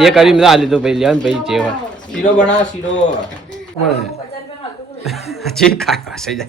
ये करी मैं आली तो भाई लिया भाई जेवा શીરો બનાવો શીરો જે ખાવા સહી જાય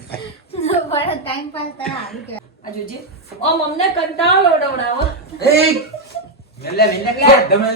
બड़ा टाइम पास था આવી કે આ જોજે ઓ મમને કંટાળો લોડાવડાવો એ મેલે મેલે કે તમે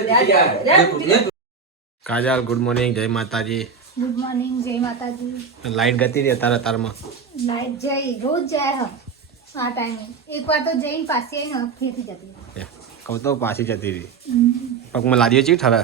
કાજલ ગુડ મોર્નિંગ જય માતાજી ગુડ મોર્નિંગ જય માતાજી લાઈટ ગતી રહી તારા તારમાં લાઈટ જઈ રોજ જાય હ આ ટાઈમે એકવાર તો જઈને પાછી આવીને ફેરથી જતી કહું તો પાછી જતી રહી પગમાં લાદીઓ ચી ઠરે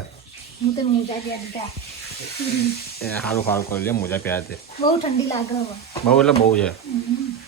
હું તો મોજા પહેરી દીધા સારું સારું કરી લે મોજા પહેર્યા તે બહુ ઠંડી લાગે હવે બહુ એટલે બહુ છે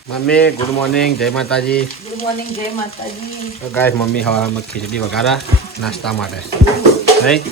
મમ્મી ગુડ મોર્નિંગ જય માતાજી ગુડ મોર્નિંગ જય માતાજી તો ગાય મમ્મી હવામાં ખીચડી વઘારા નાસ્તા માટે નહીં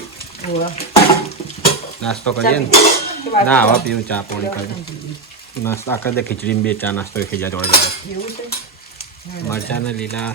નાસ્તો કરીએ ને ના હવા પીવું ચા પાણી કરી નાસ્તા કરી દે ખીચડી બે ચા નાસ્તો ખાઈ જાય જોડે એવું છે મરચા ને લીલા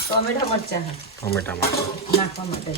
ટોમેટા મરચા ટોમેટા માટે નાખવા માટે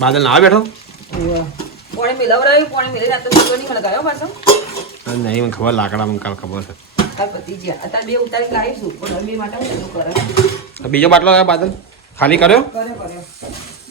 બાદલ ના બેઠો પાણી મિલાવરાયું પાણી મિલાવી રાતો મગો નહીં લગાવ્યો પાછો નહીં મને ખબર લાકડા મને કાલ ખબર છે કાલ પતી ગયા અત્યારે બે ઉતારી લાવીશું પણ બે માટે હું કરે બીજો બાટલો આવ્યો બાદલ ખાલી કર્યો કર્યો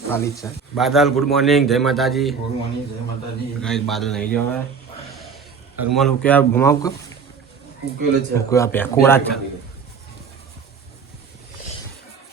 ખાલી જ છે બાદલ ગુડ મોર્નિંગ જય માતાજી ગુડ મોર્નિંગ જય માતાજી ગાય બાદલ નહીં જો હવે અરમલ ઉકેયા ભમાવ કો ઉકેલ છે ઉકેયા પે કોરા છે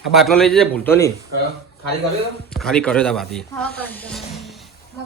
આ બાટલો લઈ જજે ભૂલતો નહીં ખાલી કર્યો ખાલી કર્યો તા બાતી હા કરજો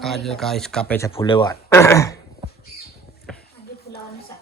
आज का इसका पैसा फूलेवार આજે ફુલાવાનું શાક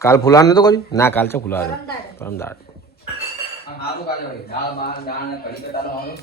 काल फुलाने तो कोई ना काल से फुला ગરમ દાળ परम दाड़ હારું કાલે વળી દાળ બાળ દાળ ને કઢી કટાલો હારું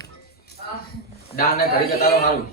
દાળ ને કઢી કટાલો હારું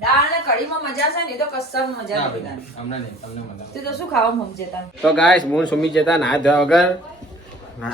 દાળ ને કઢીમાં મજા છે ને તો કસમ મજા ના નથી ભાઈ અમને નહીં તમને મજા તે તો શું ખાવા સમજે તા तो गाइस मून सुमित जता ना था अगर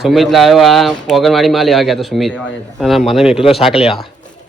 सुमित लायो आ पोगनवाड़ी में लेवा गया तो सुमित અને મને એકલો શાક લેવા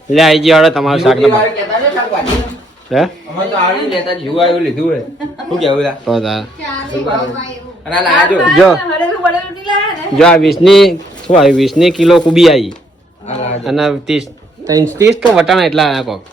લે આઈ જી હવે તમારું શાક ને કહેતા ને શાક ભાજી હે અમે તો આવડી લેતા જીવ આવ્યું લીધું હે શું કેવું લા તો તા ચાલે ભાઈ એવું અને આ લાજો જો હરેલું બળેલું નહીં લાયા ને જો આ 20 ની શું આવી 20 ની કિલો કુબી આવી આ લાજો અને 30 તો વટાણા એટલા આયા કોક આ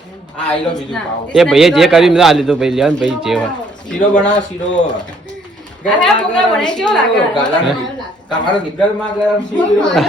આઈલો બીજું પાવ એ ભાઈએ જે કર્યું મેં આ લીધું ભાઈ લેવા ભાઈ જે હોય શીરો બનાવો શીરો તમારો નિગલ માં ગરમ શીરો હા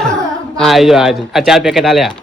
આઈ જો આ 4 પેકેટ આલ્યા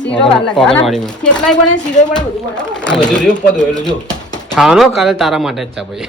શીરો વાર લાગે પોગનવાડીમાં. થેપલાય બને શીરો બને બધું બને આ બધું રહ્યું પદ હોયેલું જો ખાવાનો કાલે તારા માટે જ છે ભાઈ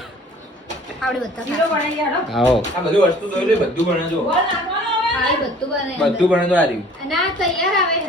આવડે બધા શીરો બનાવી યાર આવો આ બધું વસ્તુ ધોયેલું બધું બને જો ગોળ નાખવાનો હવે આ બધું બને બધું બને તો આ રહ્યું અને આ તૈયાર આવે છે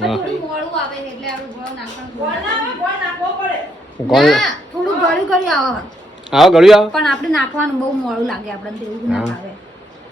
હા. થોડું મોડું આવે છે એટલે આપણે ગોળ નાખવાનું ગોળ ના ગોળ નાખવો પડે કોણ ના થોડું ગળ્યું કરી આવે આવો ગળ્યું પણ આપણે નાખવાનું બહુ મોડું લાગે આપણને તો એવું ના હા. ભાવે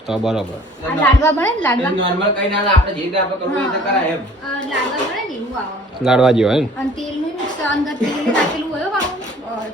તો બરોબર આ લાડવા બને ને લાડવા નોર્મલ કઈ ના આપણે જે રીતે આપણે કરવું એ રીતે કરાય એમ લાડવા બને ને એવું આવે લાડવા જેવો એમ અને તેલનું મિક્સ અંદર તેલ નાખેલું હોય બાબુ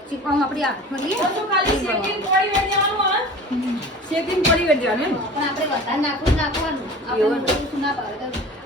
ચીકણ આપણી હાથમાં લઈએ તો ખાલી શેકીને પોળી વેડી દેવાનું હા શેકીને પોળી વેડી દેવાનું એમ પણ આપણે વધારે નાખવાનું આપણે થોડું ના ભાવે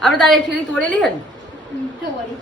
આપણે તારે એક ફીરી તોડેલી હે ને તો વળી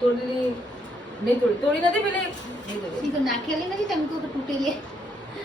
તોડેલી નહીં તોડી નથી પેલી નહીં તોડી સીધું નાખેલી નથી તમે તો તૂટેલી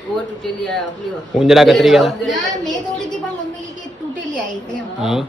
ઓ તૂટેલી આ આપલી ઉંજડા કતરી ગયા ના મેં તોડી હતી પણ મમ્મી કે તૂટેલી આવી હતી એમ હા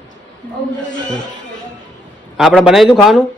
આપણે બનાવી દઉં ખાવાનું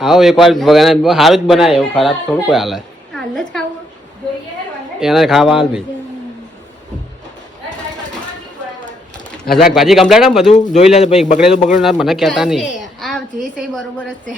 આવો એકવાર સારું જ બનાવે એવું ખરાબ થોડું કોઈ હાલે હાલ જ ખાવું એને ખાવા હાલ ભાઈ આ શાકભાજી કમ્પ્લેટ આમ બધું જોઈ લે ભાઈ બગડેલું બગડેલું ના મને કહેતા નહીં આ જે છે એ બરોબર જ છે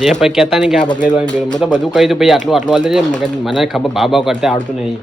જે ભાઈ કહેતા નહીં કે આ બગડેલું આવી પેલું મેં તો બધું કહી દઉં ભાઈ આટલું આટલું હાલ દેજે મગજ મને ખબર ભાવ ભાવ કરતા આવડતું નહીં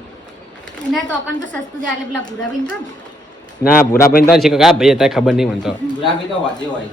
એના તો અકન તો સસ્તું જાય એટલે પેલા ભૂરા બીન તો ના ભૂરા ભાઈ તો શીખે હા ભાઈ અત્યારે ખબર નહીં મને તો ગુલાબી તો વાજે હોય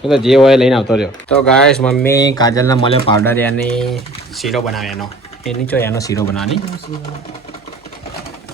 છે તો જે હોય લઈને આવતો રહ્યો તો ગાઈસ મમ્મી કાજલને મળ્યો પાવડર એની શીરો બનાવે એનો એની ચો એનો શીરો બનાવવાની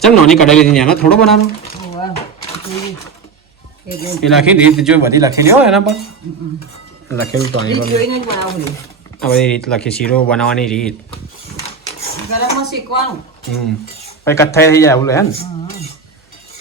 ચમ નોની કઢાઈ લીધી એનો થોડો બનાવવાનો એ લખી રીત જો બધી લખેલી હોય એના પર લખેલું તો અહીં પર જોઈને જ બનાવું આ બધી રીત લખી શીરો બનાવવાની રીત ગરમમાં શેકવાનું પછી કથ્થાઈ થઈ જાય એવું હે ને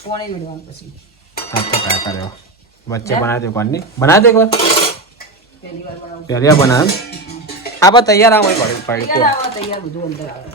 પોણી વેડવાનું પછી હા તો काय કર્યો વચ્ચે બનાવી દે કોણ નહીં બનાવી દે એકવાર પહેલી વાર બનાવું પહેલી વાર બનાવે આ બસ તૈયાર આમ પડી પડી તૈયાર આવે તૈયાર બધું અંદર આવે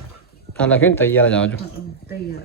હા લખ્યું ને તૈયાર જ આવજો તૈયાર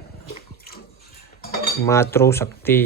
માતૃશક્તિ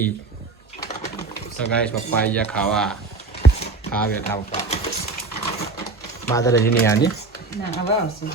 તો ગાઈસ પપ્પા આવી ગયા ખાવા ખાવા બેઠા પપ્પા બાદર હજી નહીં આવી ના હવે આવશે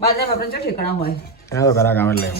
બાજરા આપણે જો ઠેકાણા હોય એના તો ઘરા ગામ જ લઈ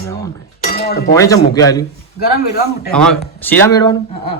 તો પોણી છે મૂક્યા હજુ ગરમ વેડવા મોટા આમાં શીરા મેળવાનું હા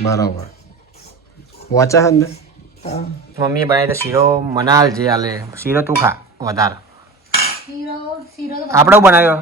બરાબર વાંચે છે ને મમ્મીએ બનાવી તો શીરો મનાલ જે હાલે શીરો તું ખા વધારે શીરો શીરો તો આપણે બનાવ્યો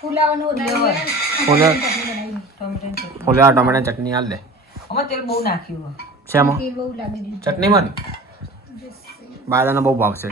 ફુલાવાનું બનાવીએ. ફુલા- ચટણી બનાવી. ફોલેવા ટમેટા ચટણી હાલ દે આમાં તેલ બહુ નાખ્યું શેમાં તેલ બહુ લાગી દીધું. ચટણીમાં ને બાદાનો બહુ ભાવશે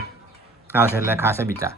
આવશે એટલે ખાશે બીજા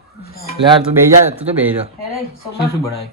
લે યાર તું બેહી જા તું તો બેહી રહ્યો હે રે સોમા શું બનાય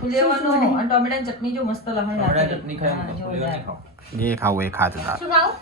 ફુલેવાનું અને ટોમેટાની ચટણી જો મસ્ત લખાઈ ટમેટા ચટણી ખાય ને ફુલેવા નહીં ખાવ. જે ખાવું એ ખાતું તાર શું ખાવું?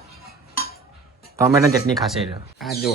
ટમેટા ચટણી ખાશે એ રહ્યો આ જો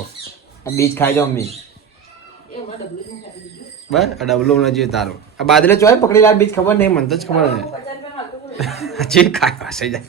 આ બીજ ખાઈ જાઓ મમ્મી બસ આ ડબલું નથી તારું આ બાદલે ચોય પકડી લાવ બીજ ખબર નહીં મને તો જ ખબર છે હજી ખાય હશે જાય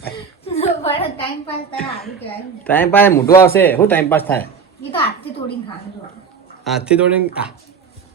પણ ટાઈમ પાસ થાય સારું કહેવાય ને. ટાઈમ પાસ મોટું આવશે શું ટાઈમ પાસ થાય એ તો હાથથી તોડીને ખાવાનું જોવાનું. હાથથી દોડીને આ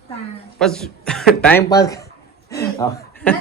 તાણ. બસ ટાઈમ પાસ ના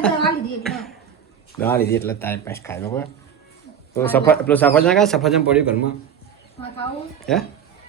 દવા લીધી એટલે. દવા લીધી એટલે ટાઈમ પાસ ખાય બરાબર તો પેલું સફરજન ખાય સફરજન પડ્યું ઘરમાં માં ખાવું? હે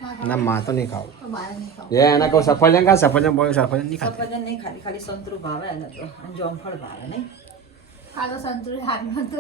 માં ખાવું? ના માં તો નહીં ખાવું તો બહાર નહીં ખાવું. એ એના કહું સફરજન ખા સફરજન પડ્યું સફરજન નહીં ખાતી સફરજન નહીં ખાલી ખાલી સંતરું ભાવે એને તો અને જોમફળ ભાવે નહીં આ તો સંતુલિત હાથમાં તો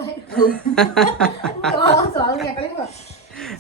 સ્વાદ નીકળ્યો.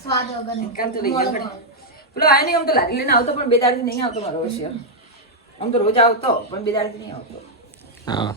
સ્વાદ વગરનું. કાલ તો લઈ ગયો મોળો ખરી. પેલો આ નહીં આમ તો લારી લઈને આવતો પણ બે દાડથી નહીં આવતો મારો વર્ષે આમ તો રોજ આવતો પણ બે દાડથી નહીં આવતો હા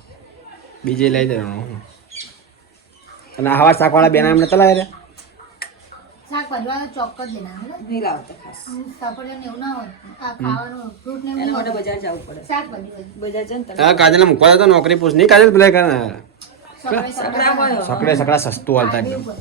બીજે લઈ દેવાનું અને હવા શાકવાળા બેના એમને તલાય રે શાક ભજવાનો ચોક્કસ દેના નહીં લાવતો ખાસ સફરજન એવું ના હોય આ ખાવાનું ફ્રૂટ ને એના એવું માટે હોય. બજાર જવું પડે શાકભાજી બધી. બજાર છે ને તમે હા કાજલ મૂકવા જતો નોકરી પૂછ નહીં કાજલ પેલા કરે સકડે સકડા હોય સકડે સકડા સસ્તું હાલતા એકદમ ઉપર.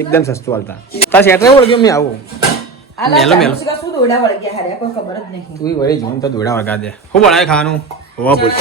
એકદમ સસ્તું હાલતા તાર શેટર ઓળખ્યો મેં આવું મેલો, મેલો. શું દોડા વળગ્યા હારે કોઈ ખબર જ નહીં તું વળી જોન તો દોડા વળગા દે શું બનાવે ખાવાનું હોવા બોલ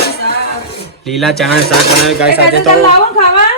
લીલા ચણા શાક બનાવે ગાય સાથે તો લાવો ને ખાવા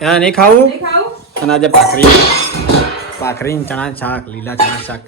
ત્યાં નહીં ખાવું નહીં ખાવું અને આજે ભાખરી ને ચણા શાક લીલા ચણા શાક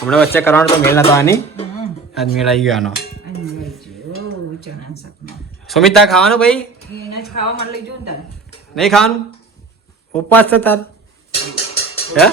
હમણાં વચ્ચે કરવાનું તો મેળ નતો આની આજ મેળ આવી ગયો આનો ચણા શાકનો સુમિતા ખાવાનું ભાઈ એને જ ખાવા માટે લઈ જવું ને તારે નહીં ખાવાનું ઉપવાસ છે તાર હે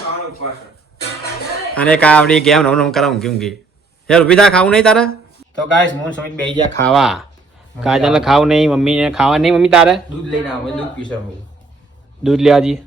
અને કા આવડી ગેમ નવ નવ કરાવું કેમ કે યાર ઉભી ખાવું નહીં તારે તો ગાઈસ હું સુમિત બેહી ગયા ખાવા કાજલ ખાવું નહીં મમ્મીને ખાવા નહીં મમ્મી તારે દૂધ લઈને આવો દૂધ પીશો હું દૂધ લેવા જઈએ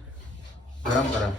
ગરમ ગરમ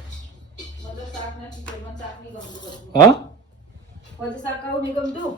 હા બધું શાક ખાવું નહીં ગમતું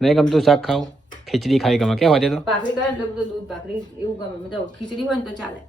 નહીં ગમતું શાક ખાવું ખીચડી ખાઈ ગમે કે હોજે તો ભાખરી કરે એટલે બધું દૂધ ભાખરી એવું ગમે મતલબ ખીચડી હોય ને તો ચાલે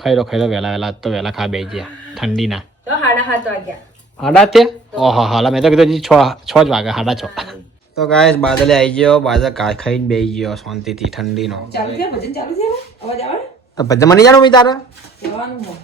ખાઈ લો વહેલા વહેલા તો વહેલા ખા બેસી ગયા ઠંડીના તો 7:30 વાગ્યા હાડા ત્યાં ઓહો હાલા મેં તો કીધું હજી છ જ વાગે 6:30 તો ગાઈસ બાદલે આવી ગયો બાદલ ખાઈને બેસી ગયો શાંતિથી ઠંડીનો ચાલુ છે ભજન ચાલુ છે અવાજ આવે ભજનમાં નહીં જાણું તારે કહેવાનું હો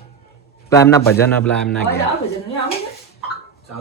પેલા એમના ભજન પેલા એમના અવાજ ગયા આવે ભજન નહીં આવે ને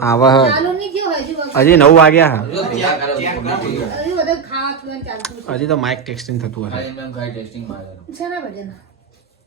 આવે ચાલુ નહીં થયું હજુ વખત. હજી 9 વાગ્યા જો તૈયાર કરો હજુ બધું ખાવા પીવાનું ચાલતું છે. હજી તો માઇક ટેસ્ટિંગ થતું હશે ખાલી એમ ખાઈ ટેસ્ટિંગ મારે શેના ભજન?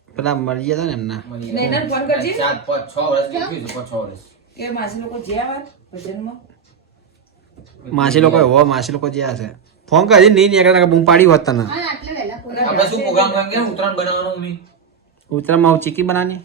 પેલા મરી ગયા હતા ને એમના ને એને ફોન કરજે. 4 5 6 વર્ષ થયું છે 6 વર્ષ કે માસી લોકો જે આવે ભજનમાં માસી લોકો જે હશે ફોન કર હજી નહીં નીકળે બૂમ પાડી હોત તને હા, આટલે વહેલા કોઈ આપણે શું પ્રોગ્રામ કરી ગયા ઉત્તરાયણ બનાવવાનો મી ઉતરામાં આવું ચીકી બનાવવાની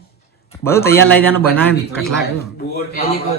બધું તૈયાર લઈ જવાનું બનાવે કટલા બોર પેલી કો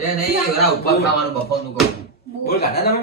એ નહીં ઘરા ઉપર ખાવાનું બફરનું કહું બોલ કાઢા તમે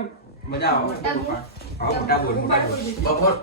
મજા આવે બફર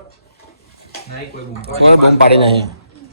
બૂમ પાડી નહીં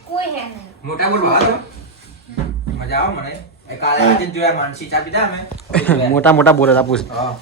કોઈ હે નહીં. મોટા બોલ ભાવ મજા આવે મને એ કાલે આજે જ જોયા માનસી ચા પીધા અમે મોટા બોર હતા પૂછ હા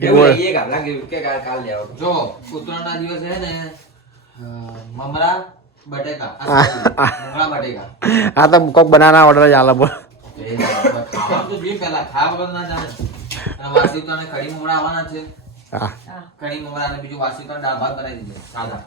એ એવું બોલ. એ ગાબલા કે કાલ લેવો જો ઉત્તરાયણના દિવસે હે ને મમરા બટેકા મમરા બટેકા આ તો કોક બનાવના ઓર્ડર જ આલે બોલ એ ખાવાનું તો જોઈએ પહેલા ખાવા વગર ના જાણે અને વાસી ઉત્તરાયણે કઢી મમરા આવવાના છે હા કઢી મમરા અને બીજું વાસી ઉત્તરાયણ દાળ ભાત બનાવી દીધે સાદા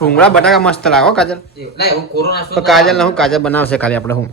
ભૂંગળા બટાકા મસ્ત લાગો કાજલ ના હું કોરોના તો કાજલ હું કાજલ બનાવશે ખાલી આપણે હું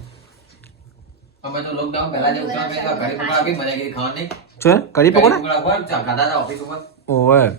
અમે તો લોકડાઉન પહેલા જે ઉત્તરાયણ પહેલા કઢી મમરા આપી મજા કરી ખાવાની છે કઢી પકોડા મમરા હોય ખાધા હતા ઓફિસ ઉપર ઓય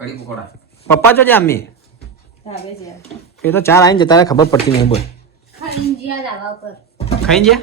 કઢી પકોડા પપ્પા જો આમી આવે છે એ તો ચાર આવીને જતા રહે, ખબર પડતી નહીં બોલ ખાઈને જ્યાં ધાબા ઉપર. ખાઈ ગયા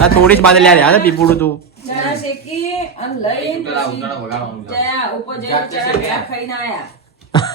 આ થોડી જ બાદ લ્યા યાર પીપુડું તું ચણા શેકી અને લઈ પેલા ઉત્તરાયણ વગાડવાનું છે. ત્યાં ઉપર જઈને જાતે ચણા શેક્યા. પેલા ખાઈને આયા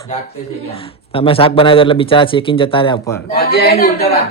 જાગતે છે કે આમ. તમે શાક બનાવી દો એટલે બિચારા ચેકીને જતા રહ્યા ઉપર આજે આઈને બોલતા હતા.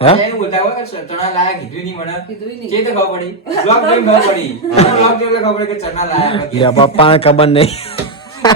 હે? આજે આઈને બોલતા હોય કે ચણા લાયા કીધું નહીં મને કીધું નહીં. જે તો ખબર પડી બ્લોગ જોઈને ખબર પડી બ્લોગ જોઈને ખબર પડી કે ચણા લાયા લે, પપ્પાને ખબર નહીં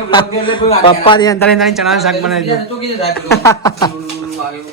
બ્લોગ જોઈને કોઈ વાત પપ્પા થી અંતરે અંતરે ચણા શાક બનાવી તો કીધું સાહેબ, પેલું આવ્યું.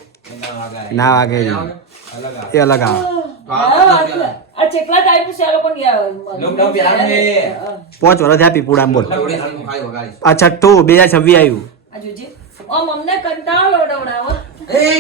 ના વાગે અલગ આવે. એ અલગ આવે આ ચેકલા ટાઈપ છે આ લોકોને લોકડાઉન પહેલાનું છે. 5 વર્ષ થયા પીપુડામાં બોલ થોડી સીમ ખાલી વગાડીશ. આ છઠ્ઠું 2026 આવ્યું આ જોજે ઓમ અમને કંટાળો લવડાવો એય!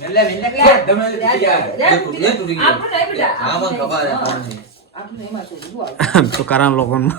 મેલે મેલે કે તમે તૂટી ગયા. એ તૂટી ગયું. આપણે નહીં બેટા હા, મને ખબર છે, કોણ છે. આપણે નહીં માં છોડવું તો કરામ લોકોનું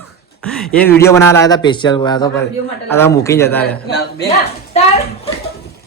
એ વિડીયો બનાવવા લાવ્યા હતા સ્પેશિયલ આ તો મૂકી જતા રહ્યા એટલે બે ના તાર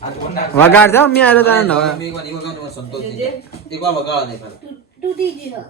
આ ફોન નાખ. વગાડ છે મમ્મી આવ્યો તારે નવા એક વાર ઈ વગાડો, સંતોષ થઈ જાય. એક વાર વગાડો નહીં ખરા. તૂટી ગયો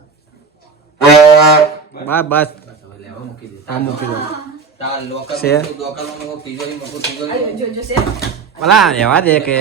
બસ બસ હવે લેવા મૂકી દે. આ મૂકી દો તાર લોકર છે. મૂકું, લોકરમાં મૂકું, તિજોરી મૂકું, આ તિજોરી જોજો છે ભલા રહેવા દે કે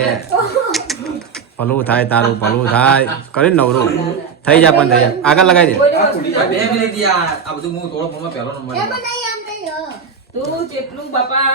ભલું થાય તારું ભલું થાય કરીને નવરું થઈ જાય પણ થઈ જાય આગળ લગાવી દે કોઈ આ વસ્તુ તૂટી જાય. 2 મિનિટ યાર. આ બધું હું થોડો ફોનમાં પહેલો નંબર એમ નહીં આમ નહીં તું જેટલું બાપા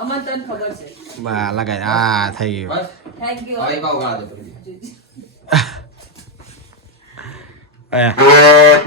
અમન તને ખબર છે બા લગાવી દે. આ થઈ ગયું બસ થેન્ક યુ હવે એક વાર વગાડો તો ફરીથી.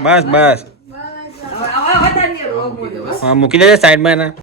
બસ બસ હવે તારી રોગ બોલો હા મૂકી દેજે સાઈડમાં એના